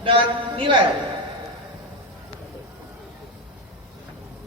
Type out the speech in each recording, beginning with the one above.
dan nilai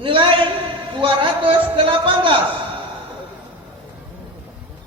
218.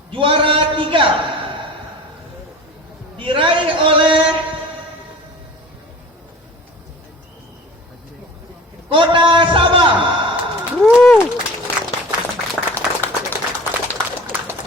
Juara 3 diraih oleh Kota Sabah.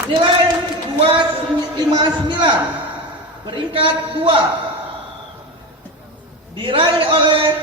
Nilai 259. Peringkat 2 diraih oleh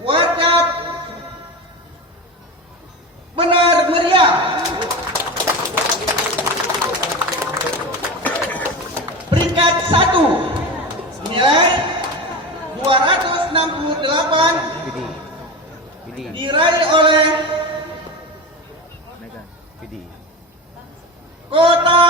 Warcap Benar Meriah. Peringkat 1 nilai 268 diraih oleh Kota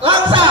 Langsa.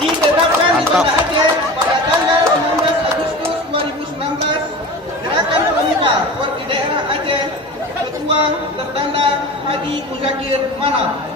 Ditetapkan di Banda Aceh pada tanggal 19 Agustus 2019. Gerakan Pramuka Warga Daerah Aceh, Ketua tertanda Haji Muzakir Manaf.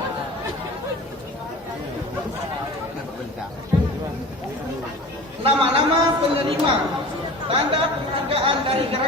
Nama-nama penerima tanda penghargaan dari gerakan